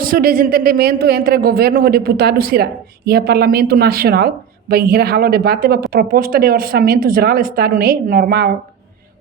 famoso desentendimento entre o governo e o deputado Sira e o Parlamento Nacional vai encerrar o debate da proposta de orçamento geral do Estado normal.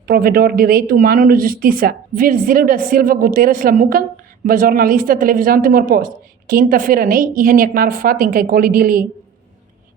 Provedor de Direito Humano e Justiça, Virgílio da Silva Guterres Lamucan, jornalista da televisão Timor-Poste, quinta-feira e Haniaknar Fatin Kaikoli Dili.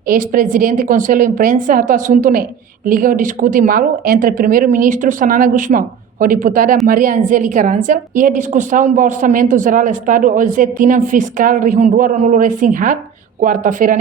Ex-presidente do Conselho de Imprensa do assunto liga o discute malo entre o primeiro-ministro Sanana Guzmão e a deputada Maria Angélica Rancel e a discussão do orçamento geral do Estado hoje tinha fiscal Rihundua Ronolo Resinhat, quarta-feira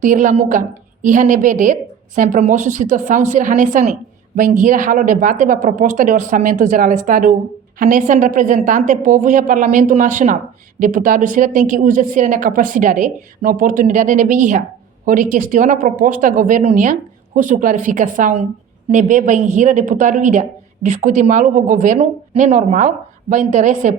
Tirla Mucan e Hanebedet, sempre moço situação sir Hanesani, vai encerrar o debate da proposta de orçamento geral do Estado. Hanesan representante povo e Parlamento Nacional. Deputado Sira tem que usar sua capacidade na oportunidade de beirra. Onde questiona a proposta do governo União, sua clarificação. Nebe vai encerrar deputado Ida. Discute malo o governo, não é normal, vai interesse o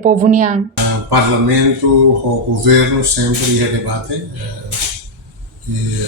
povo União. O Parlamento, o governo sempre ia debate.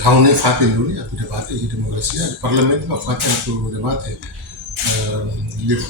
Há nem fácil o debate e democracia. O Parlamento vai fazer o debate.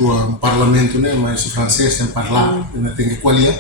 Um parlamento, né, mas o francês sem falar, tem que colher.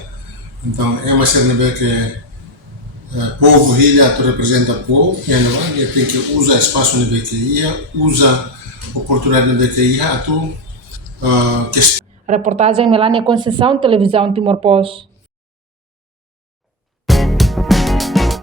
Então, é uma cena que o povo ilha representa o povo, e tem que usar espaço que ia, usa oportunidade que ia, Reportagem Melania Conceição, televisão Timor-Poste.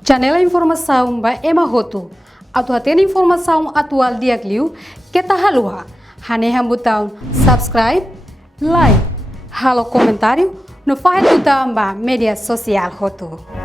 Janela Informação by Emma Roto. Atual informação atual dia que tá halua. Hanehan botão subscribe, like, halo comentário, no faz botão ba media social Roto.